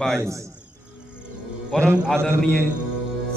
2022 परम आदरणीय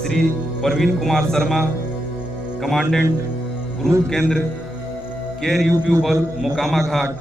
Shri Praveen Kumar Sharma, commandant group केंद्र केयर यूपी बल मोकामा घाट,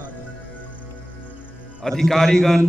अधिकारीगण,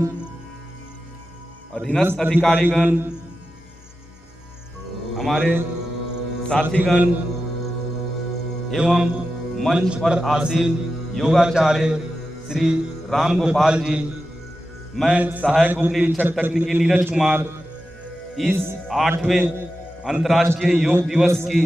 अधीनस्थ अधिकारीगण, हमारे साथीगण एवं मंच पर आसीन योगाचार्य श्री राम गोपाल जी, मैं सहायक उप निरीक्षक तकनीकी नीरज कुमार इस 8वें अंतर्राष्ट्रीय योग दिवस की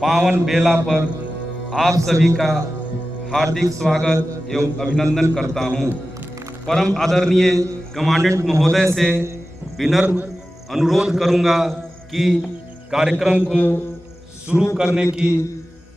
पावन बेला पर आप सभी का हार्दिक स्वागत एवं अभिनंदन करता हूं। परम आदरणीय कमांडेंट महोदय से विनम्र अनुरोध करूंगा कि कार्यक्रम को शुरू करने की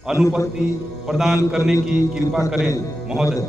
अनुमति प्रदान करने की कृपा करें महोदय।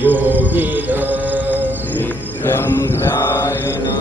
योगिना नित्यं ध्यायनो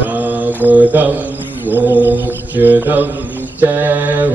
कामदं मोक्षदं चैव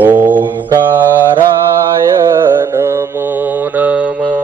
ओंकाराय नमो नमः।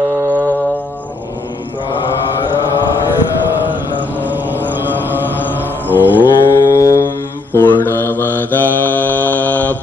ओम पूर्णमदा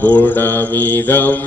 पूर्णमिदं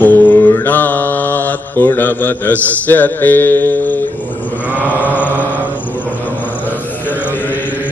पूर्णात् पूर्णमुदच्यते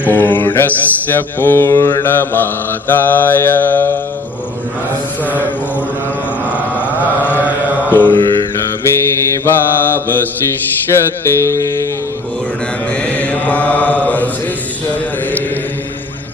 पूर्णस्य पूर्णमादाय पूर्णमेवावशिष्यते।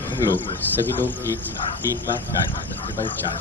हम लोग सभी लोग एक साथ 3 बार गायत्री मंत्र पर उच्चारण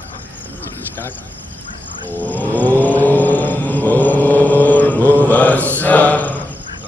करें। स्टार्ट। ओम भूर्भुवस्सुः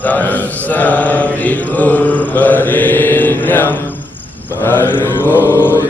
तत्सवितुर्वरेण्यं भर्गो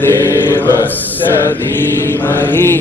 देवस्य धीमहि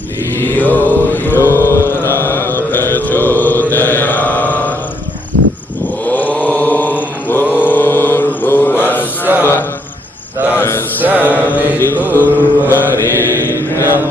धियो यो न प्रचोदयात्। ओम भूर्भुवस्सुः तत्सवितुर्वरेण्यं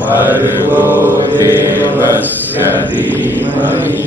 भर्गो देवस्य धीमहि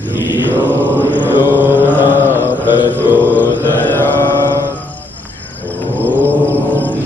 धियो यो न प्रचोदयात्। ओम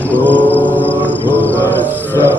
भूर्भुवस्सुः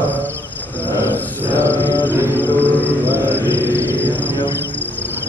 तत्सवितुर्वरेण्यं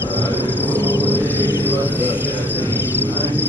भर्गो देवस्य धीमहि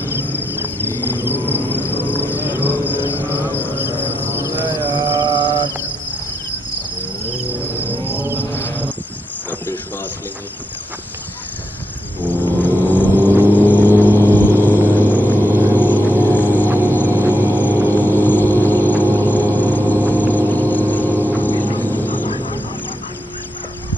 धियो यो न प्रचोदयात्। श्वास लेंगे।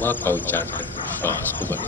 माँ का उच्चारण करके श्वास को बंद।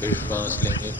फिर श्वास लेंगे।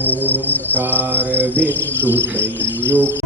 ओंकार बिंदु संयुक्त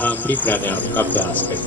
भ्रामरी प्राणायाम का अभ्यास करें।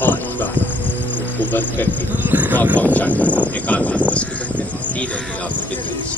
5 बार मुख को बंद करके नाक उच्चारण अपने कान में बस के बंद करें। 3 उंगलियां आपके दिल से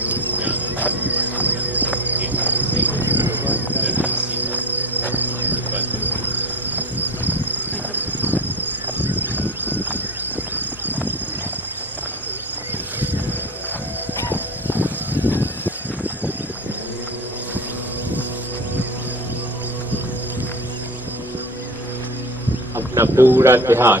अपना पूरा ध्यान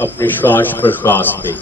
अपने श्वास प्रश्वास पे।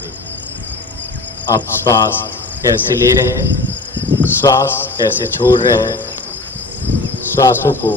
आप श्वास कैसे ले रहे हैं, श्वास कैसे छोड़ रहे हैं, श्वासों को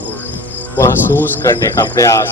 महसूस करने का प्रयास,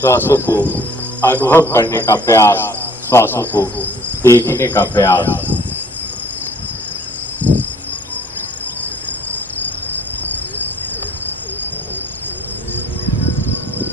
श्वासों को अनुभव करने का प्रयास, श्वासों को देखने का प्रयास।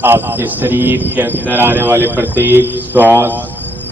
आपके शरीर के अंदर आने वाले प्रत्येक श्वास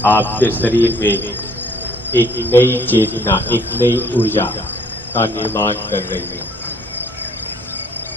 आपके शरीर में एक नई चेतना, एक नई ऊर्जा का निर्माण कर रही है।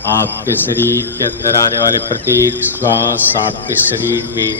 आपके शरीर के अंदर आने वाले प्रत्येक श्वास आपके शरीर में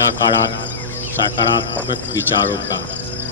नकारात्मक सकारात्मक विचारों का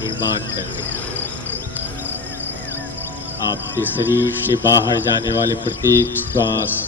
निर्माण कर रही है। आपके शरीर से बाहर जाने वाले प्रत्येक श्वास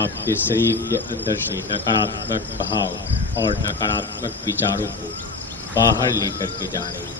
आपके शरीर के अंदर से नकारात्मक भाव और नकारात्मक विचारों को बाहर लेकर के जा रहे हैं।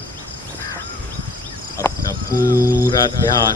अपना पूरा ध्यान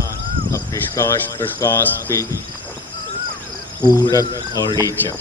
अपने श्वास प्रश्वास पे, पूरक और रेचक।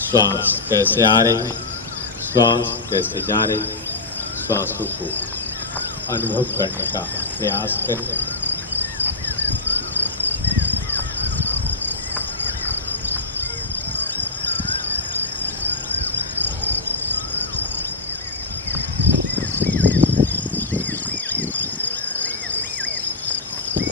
श्वास कैसे आ रही, श्वास कैसे जा रही, श्वासों को अनुभव करने का प्रयास करें।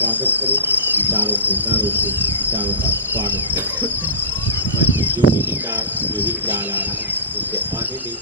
स्वागत करें, विचारों को न रोकें, विचारों का स्वागत करें। मन में जो भी विचार, जो भी ख्याल आ रहा है उसे आने दें।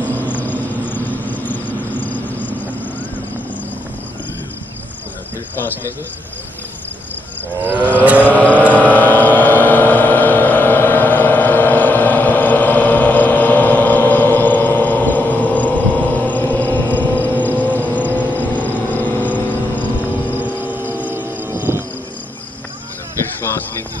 फिर श्वास लीजिए।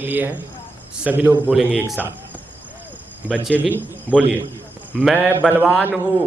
लिए है सभी लोग बोलेंगे एक साथ, बच्चे भी बोलिए। मैं बलवान हूँ,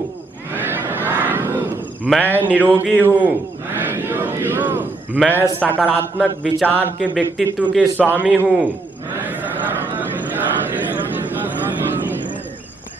मैं निरोगी हूँ, मैं सकारात्मक विचार के व्यक्तित्व के स्वामी हूँ,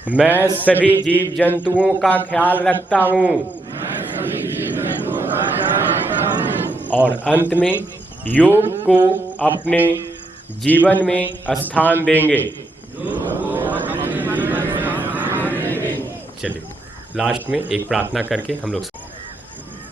मैं सभी जीव जंतुओं का ख्याल रखता हूँ, और अंत में योग को अपने जीवन में स्थान देंगे। चलिए लास्ट में एक प्रार्थना करके हम लोग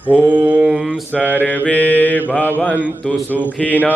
ओम सर्वे भवन्तु सुखिनः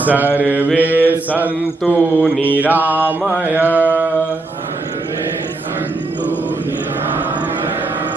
सर्वे सन्तु निरामया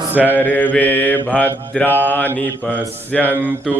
सर्वे भद्राणि पश्यन्तु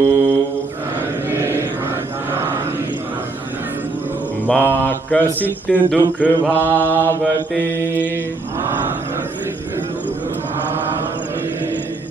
मा कश्चित् दुःख भावते।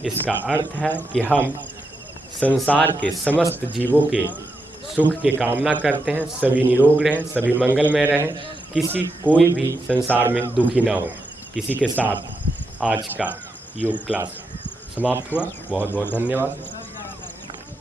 इसका अर्थ है कि हम संसार के समस्त जीवों के सुख की कामना करते हैं, सभी निरोग रहें, सभी मंगलमय रहें, किसी कोई भी संसार में दुखी ना हो। इसी के साथ आज का योग क्लास समाप्त हुआ। बहुत बहुत धन्यवाद।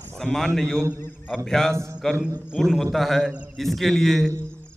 सामान्य योग अभ्यास कर्म पूर्ण होता है। इसके लिए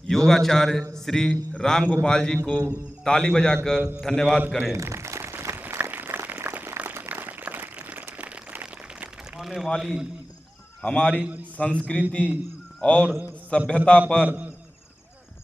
योगाचार्य श्री राम गोपाल जी को ताली बजाकर धन्यवाद करें। आने वाली हमारी संस्कृति और सभ्यता पर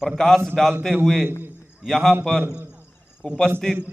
प्रकाश डालते हुए यहाँ पर उपस्थित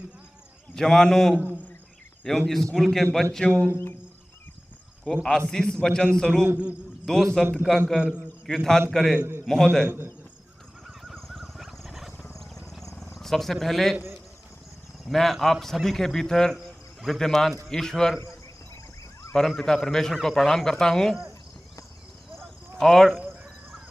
जवानों एवं स्कूल के बच्चों को आशीष वचन स्वरूप 2 शब्द कहकर कृतार्थ करें। महोदय। सबसे पहले मैं आप सभी के भीतर विद्यमान ईश्वर परमपिता परमेश्वर को प्रणाम करता हूं, और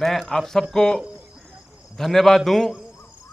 मैं आप सबको धन्यवाद दूं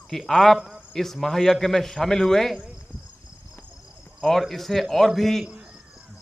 कि आप इस महायज्ञ में शामिल हुए और इसे और भी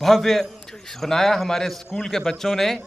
भव्य बनाया। हमारे स्कूल के बच्चों ने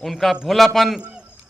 उनका भोलापन,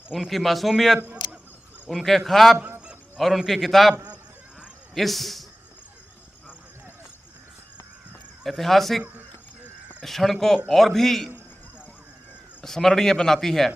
उनकी मासूमियत, उनके ख्वाब और उनकी किताब इस ऐतिहासिक क्षण को और भी स्मरणीय बनाती है।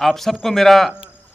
आप सबको मेरा,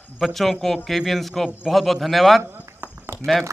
बच्चों को, केवियंस को बहुत बहुत धन्यवाद। मैं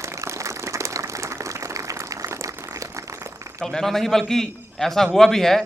कल्पना नहीं बल्कि ऐसा हुआ भी है।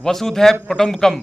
वसुधैव कुटुंबकम,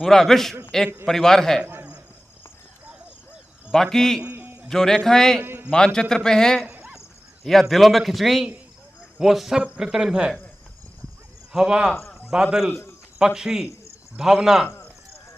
पूरा विश्व एक परिवार है। बाकी जो रेखाएं मानचित्र पे हैं या दिलों में खिंच गई, वो सब कृत्रिम है। हवा, बादल, पक्षी, भावना,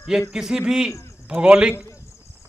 ये किसी भी भौगोलिक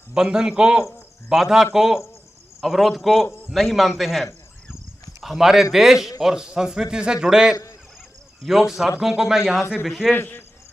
बंधन को, बाधा को, अवरोध को नहीं मानते हैं। हमारे देश और संस्कृति से जुड़े योग साधकों को मैं यहाँ से विशेष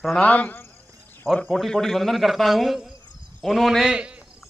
प्रणाम और कोटि कोटि वंदन करता हूँ। उन्होंने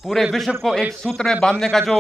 पूरे विश्व को एक सूत्र में बांधने का जो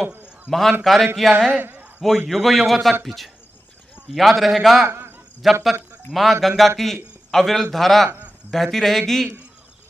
महान कार्य किया है, वो युगों युगों तक याद रहेगा। जब तक माँ गंगा की अविरल धारा बहती रहेगी,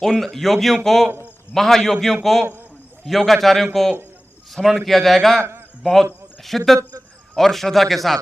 उन योगियों को, महायोगियों को, योगाचार्यों को स्मरण किया जाएगा बहुत शिद्दत और श्रद्धा के साथ।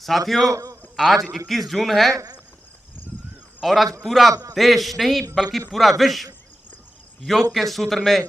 साथियों, आज 21 जून है और आज पूरा देश नहीं बल्कि पूरा विश्व योग के सूत्र में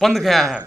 बंध गया है।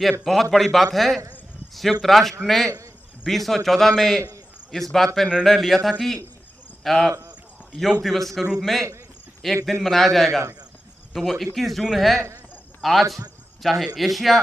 ये बहुत बड़ी बात है। संयुक्त राष्ट्र ने 2014 में इस बात पर निर्णय लिया था कि योग दिवस के रूप में एक दिन मनाया जाएगा, तो वो 21 जून है। आज चाहे एशिया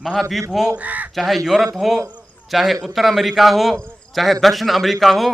महाद्वीप हो, चाहे यूरोप हो, चाहे उत्तर अमेरिका हो, चाहे दक्षिण अमेरिका हो,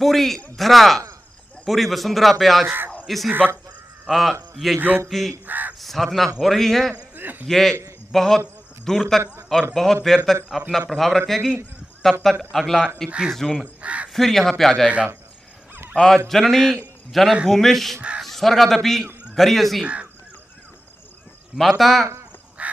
पूरी धरा, पूरी वसुंधरा पे आज इसी वक्त ये योग की साधना हो रही है। ये बहुत दूर तक और बहुत देर तक अपना प्रभाव रखेगी। तब तक अगला 21 जून फिर यहाँ पे आ जाएगा। जननी जन्मभूमिश स्वर्गादपि गरीयसी, माता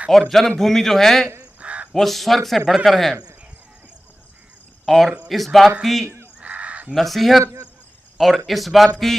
और जन्मभूमि जो है वो स्वर्ग से बढ़कर है। और इस बात की नसीहत और इस बात की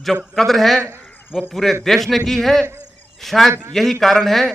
जो कदर है वो पूरे देश ने की है। शायद यही कारण है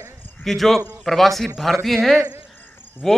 कि जो प्रवासी भारतीय हैं वो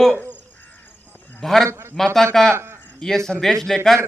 भारत माता का ये संदेश लेकर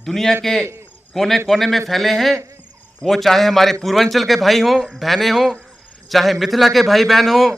दुनिया के कोने कोने में फैले हैं। वो चाहे हमारे पूर्वांचल के भाई हों बहनें हों, चाहे मिथिला के भाई बहन हों,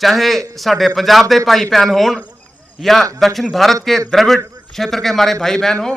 चाहे साढ़े पंजाब के भाई बहन हों, या दक्षिण भारत के द्रविड़ क्षेत्र के हमारे भाई बहन हों,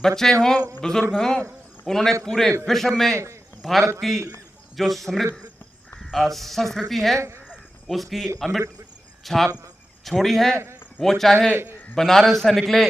बच्चे हों, बुजुर्ग हों, उन्होंने पूरे विश्व में भारत की जो समृद्ध संस्कृति है उसकी अमिट छाप छोड़ी है। वो चाहे बनारस से निकले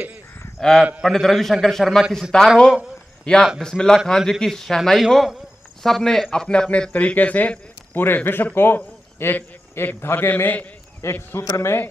पंडित रविशंकर शर्मा की सितार हो या बिस्मिल्लाह खान जी की शहनाई हो, सब ने अपने अपने तरीके से पूरे विश्व को एक धागे में, एक सूत्र में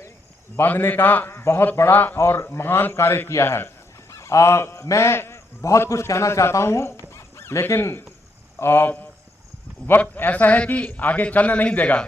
बांधने का बहुत बड़ा और महान कार्य किया है। मैं बहुत कुछ कहना चाहता हूँ, लेकिन वक्त ऐसा है कि आगे चलना नहीं देगा।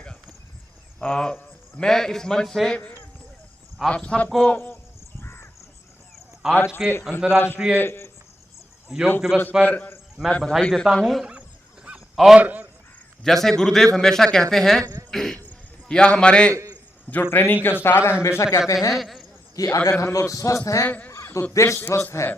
मैं इस मंच से आप सबको आज के अंतर्राष्ट्रीय योग दिवस पर मैं बधाई देता हूं। और जैसे गुरुदेव हमेशा कहते हैं, या हमारे जो ट्रेनिंग के उस्ताद हैं हमेशा कहते हैं कि अगर हम लोग स्वस्थ हैं तो देश स्वस्थ है,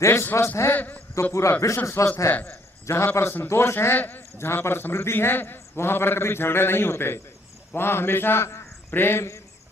देश स्वस्थ है तो पूरा विश्व स्वस्थ है। जहां पर संतोष है, जहां पर समृद्धि है, वहां पर कभी झगड़े नहीं होते। वहां हमेशा प्रेम,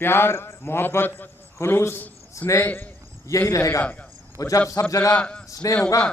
प्यार, मोहब्बत, खुलूस, स्नेह यही रहेगा। और जब सब जगह स्नेह होगा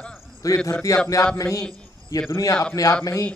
तो ये धरती अपने आप में ही, ये दुनिया अपने आप में ही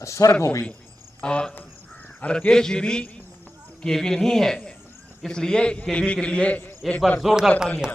स्वर्ग होगी। राकेश जी भी केवी नहीं है, इसलिए केवी के लिए एक बार जोरदार तालियां।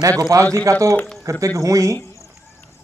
मैं गोपाल जी का तो कृतज्ञ हूं ही,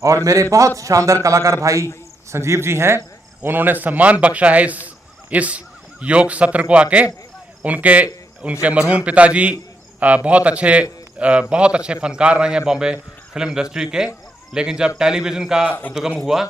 और मेरे बहुत शानदार कलाकार भाई संजीव जी हैं, उन्होंने सम्मान बख्शा है इस योग सत्र को आके। उनके मरहूम पिताजी बहुत अच्छे फनकार रहे हैं बॉम्बे फिल्म इंडस्ट्री के, लेकिन जब टेलीविज़न का उद्गम हुआ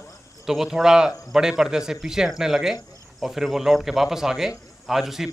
तो वो थोड़ा बड़े पर्दे से पीछे हटने लगे और फिर वो लौट के वापस आ गए। आज उसी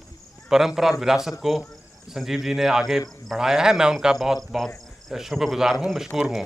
परंपरा और विरासत को संजीव जी ने आगे बढ़ाया है। मैं उनका बहुत बहुत शुक्रगुजार हूँ, मशकूर हूँ।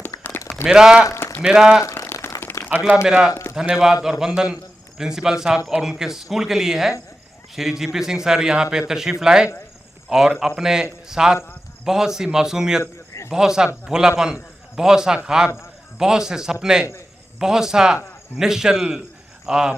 मेरा अगला धन्यवाद और वंदन प्रिंसिपल साहब और उनके स्कूल के लिए है। श्री जीपी सिंह सर यहाँ पे तशरीफ़ लाए और अपने साथ बहुत सी मासूमियत, बहुत सा भोलापन, बहुत सा ख्वाब, बहुत से सपने, बहुत सा निश्चल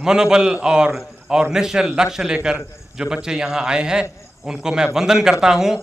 मनोबल और निश्चल लक्ष्य लेकर जो बच्चे यहाँ आए हैं, उनको मैं वंदन करता हूँ।